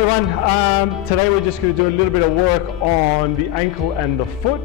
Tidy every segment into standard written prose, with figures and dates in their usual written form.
everyone, today we're just going to do a little bit of work on the ankle and the foot.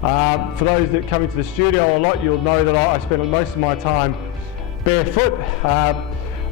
For those that come into the studio a lot, you'll know that I spend most of my time barefoot.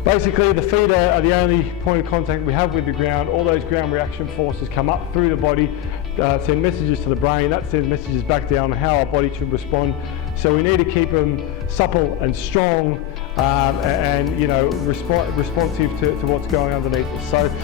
Basically the feet are the only point of contact we have with the ground. All those ground reaction forces come up through the body, send messages to the brain, that sends messages back down on how our body should respond. So we need to keep them supple and strong and responsive to what's going underneath us. So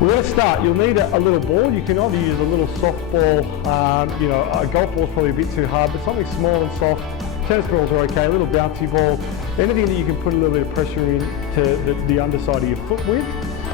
we're going to start. You'll need a little ball. You can either use a little soft ball, a golf ball is probably a bit too hard, but something small and soft. Tennis balls are okay, a little bouncy ball, anything that you can put a little bit of pressure into the underside of your foot with,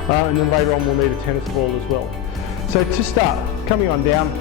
and then later on we'll need a tennis ball as well. So to start, coming on down,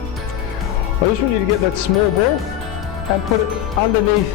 I just want you to get that small ball and put it underneath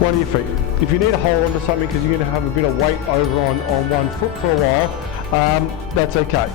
one of your feet. If you need a hold onto something because you're going to have a bit of weight over on one foot for a while, that's okay.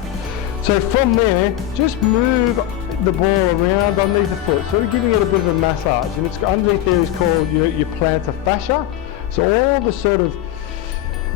So from there, just move the ball around underneath the foot, sort of giving it a bit of a massage. And it's underneath there is called your plantar fascia. So all the sort of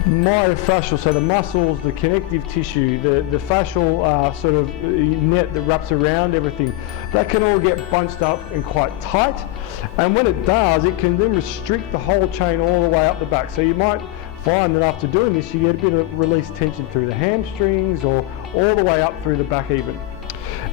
myofascial, so the muscles, the connective tissue, the fascial sort of net that wraps around everything, that can all get bunched up and quite tight. And when it does, it can then restrict the whole chain all the way up the back. So you might find that after doing this, you get a bit of released tension through the hamstrings or all the way up through the back even.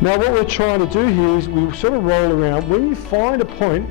Now what we're trying to do here is we sort of roll around. When you find a point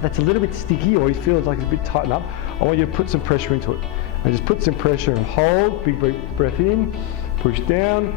that's a little bit sticky or you feel like it's a bit tightened up, I want you to put some pressure into it. And just put some pressure and hold, big breath in, push down,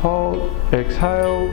hold, exhale,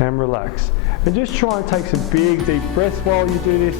and relax. And just try and take some big deep breaths while you do this,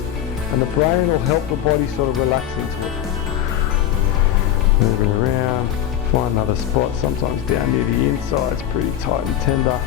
and the brain will help the body sort of relax into it. Moving around, find another spot, sometimes down near the inside, it's pretty tight and tender.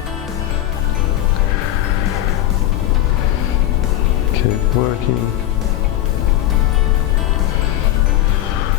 Keep working.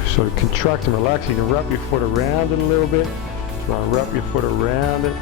Sort of contract and relax. You can wrap your foot around it a little bit. Try and wrap your foot around it.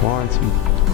Find some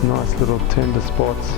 nice little tender spots.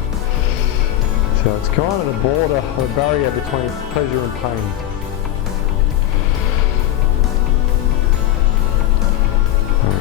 So it's kind of the border or the barrier between pleasure and pain.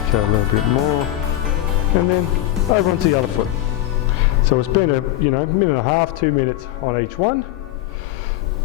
Okay, a little bit more. And then over onto the other foot. So we'll spend a minute and a half, 2 minutes on each one.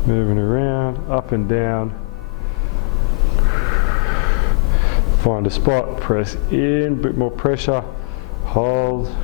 Moving around, up and down. Find a spot, press in, a bit more pressure, hold.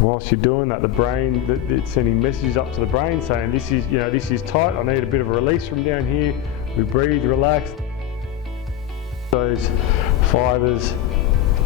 Whilst you're doing that, the brain, it's sending messages up to the brain saying this is tight, I need a bit of a release from down here. We breathe, relax. Those fibers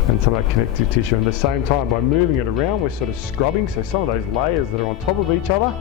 and some of that connective tissue. And at the same time, by moving it around, we're sort of scrubbing, so some of those layers that are on top of each other,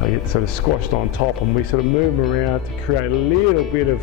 they get sort of squashed on top, and we sort of move them around to create a little bit of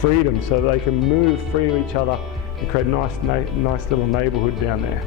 freedom so they can move free to each other and create a nice little neighborhood down there.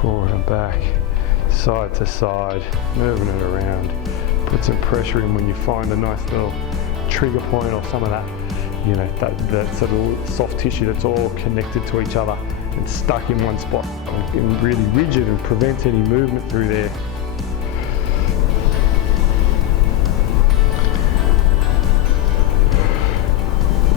Forward and back, side to side, moving it around. Put some pressure in when you find a nice little trigger point or some of that, that sort of soft tissue that's all connected to each other and stuck in one spot and really rigid and prevents any movement through there.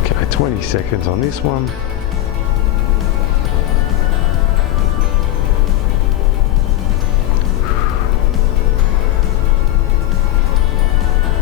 Okay, 20 seconds on this one.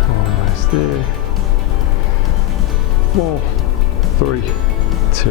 Almost there. 4, 3, 2,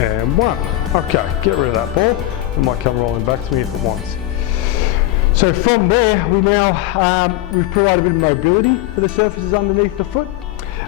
and 1. Okay, get rid of that ball. It might come rolling back to me if it wants. So from there, we've provided a bit of mobility for the surfaces underneath the foot.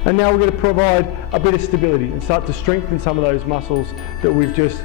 And now we're going to provide a bit of stability and start to strengthen some of those muscles that we've just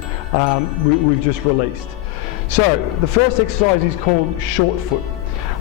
released. So the first exercise is called short foot.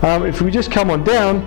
If we just come on down,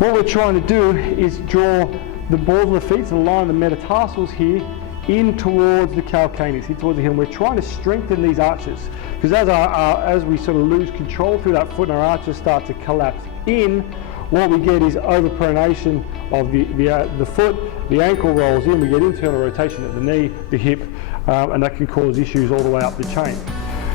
what we're trying to do is draw the balls of the feet, so the line of the metatarsals here, in towards the calcaneus, in towards the heel. And we're trying to strengthen these arches, because as we sort of lose control through that foot and our arches start to collapse in, what we get is overpronation of the foot, the ankle rolls in, we get internal rotation at the knee, the hip, and that can cause issues all the way up the chain.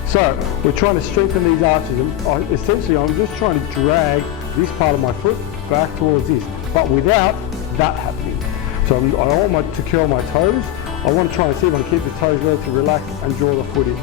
So we're trying to strengthen these arches, and essentially I'm just trying to drag this part of my foot back towards this. but without that happening. So I want to curl my toes. I want to try and see if I can keep the toes relatively relaxed and draw the foot in.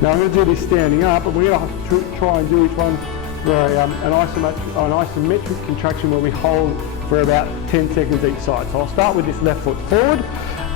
Now I'm going to do this standing up, but we're going to have to try and do each one for an isometric contraction where we hold for about 10 seconds each side. So I'll start with this left foot forward,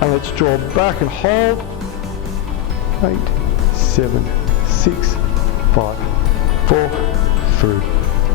and let's draw back and hold. 8, 7, 6, 5, 4, 3,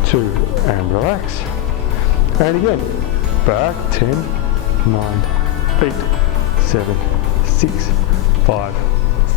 2, and relax. And again, back, 10, 9, 8, 7, 6, 5,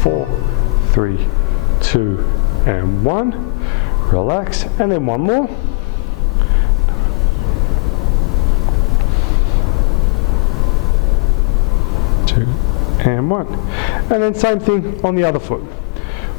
4, 3, 2, and 1. Relax, and then one more. 2, and 1. And then same thing on the other foot.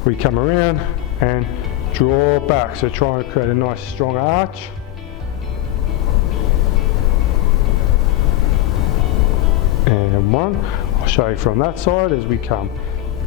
We come around and draw back. So try and create a nice strong arch. And 1. I'll show you from that side as we come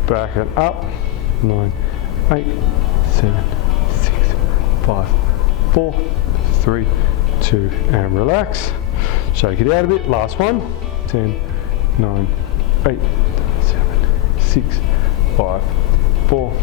back and up. 9, 8, 7, 6, 5, 4, 3, 2, and relax. Shake it out a bit. Last one. 10, 9, 8, 7, 6, 5, 4,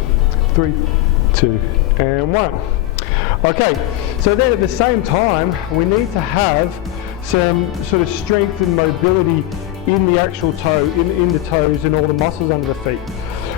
3, 2, and 1. Okay, so then at the same time, we need to have some sort of strength and mobility in the actual toe, in the toes and all the muscles under the feet.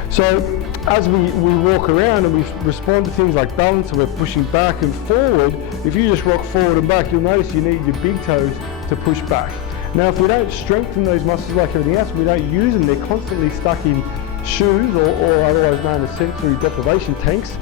So as we walk around and we respond to things like balance and we're pushing back and forward, if you just rock forward and back, you'll notice you need your big toes to push back. Now if we don't strengthen those muscles like everything else, we don't use them, they're constantly stuck in shoes or otherwise known as sensory deprivation tanks,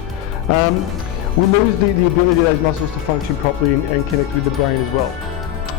we lose the ability of those muscles to function properly and connect with the brain as well.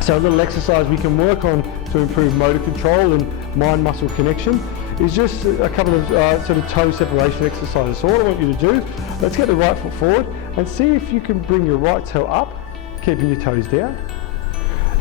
So a little exercise we can work on to improve motor control and mind-muscle connection is just a couple of sort of toe separation exercises. So what I want you to do, let's get the right foot forward and see if you can bring your right toe up, keeping your toes down.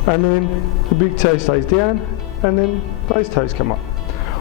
And then the big toe stays down, and then those toes come up.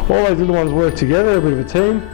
All those little ones work together, a bit of a team.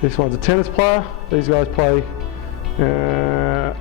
This one's a tennis player. These guys play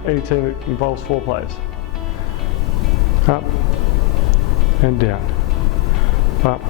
any team that involves 4 players. Up and down. Up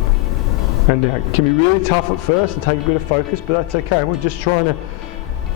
and down. It can be really tough at first and take a bit of focus, but that's okay. We're just trying to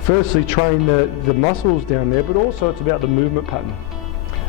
firstly train the muscles down there, but also it's about the movement pattern,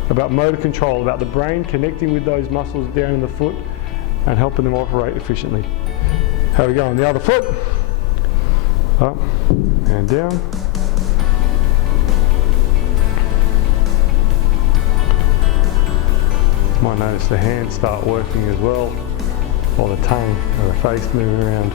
about motor control, about the brain connecting with those muscles down in the foot and helping them operate efficiently. How we go on the other foot? Up and down. You might notice the hands start working as well, or the tongue or the face moving around.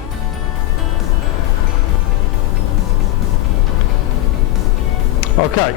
Okay,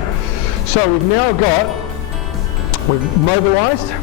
so we've mobilized,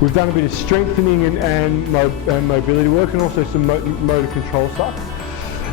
we've done a bit of strengthening and mobility work, and also some motor control stuff.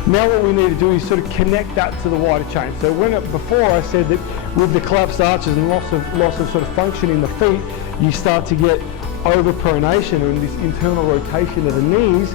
Now what we need to do is sort of connect that to the wider chain. So before I said that with the collapsed arches and loss of sort of function in the feet, you start to get overpronation and this internal rotation of the knees.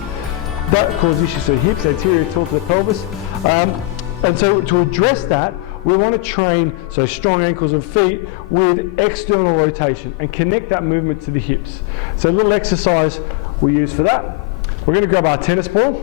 That causes issues to the hips, anterior tilt to the pelvis. And so to address that, we want to train strong ankles and feet with external rotation and connect that movement to the hips. So a little exercise we use for that. We're going to grab our tennis ball.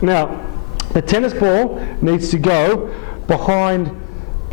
Now, the tennis ball needs to go behind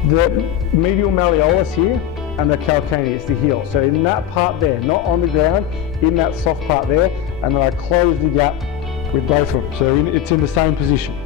the medial malleolus here and the calcaneus, the heel. So in that part there, not on the ground, in that soft part there, and then I close the gap with both of them. So it's in the same position.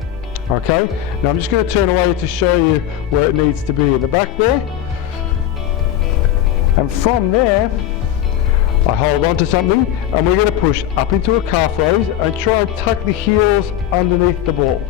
Okay, now I'm just going to turn away to show you where it needs to be in the back there. And from there, I hold on to something and we're going to push up into a calf raise and try and tuck the heels underneath the ball.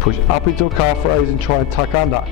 Push up into a calf raise and try and tuck under.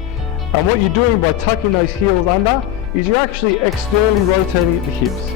And what you're doing by tucking those heels under is you're actually externally rotating at the hips.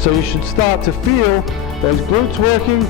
So you should start to feel those glutes working,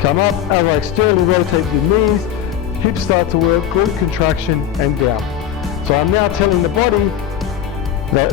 come up as I externally rotate your knees, hips start to work, glute contraction and down. So I'm now telling the body that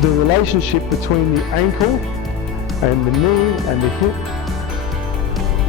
the relationship between the ankle and the knee and the hip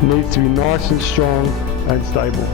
needs to be nice and strong and stable.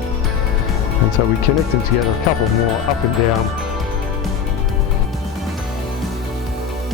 And so we connect them together, a couple more, up and down.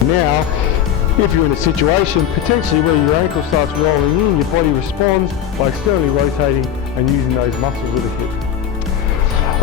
Now, If you're in a situation potentially where your ankle starts rolling in, your body responds by externally rotating and using those muscles of the hip.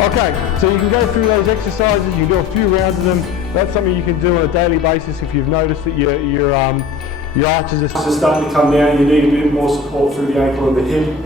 Okay, so you can go through those exercises, you can do a few rounds of them. That's something you can do on a daily basis if you've noticed that your arches are starting to come down, you need a bit more support through the ankle and the hip.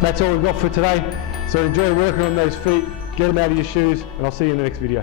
That's all we've got for today. So enjoy working on those feet, get them out of your shoes, and I'll see you in the next video.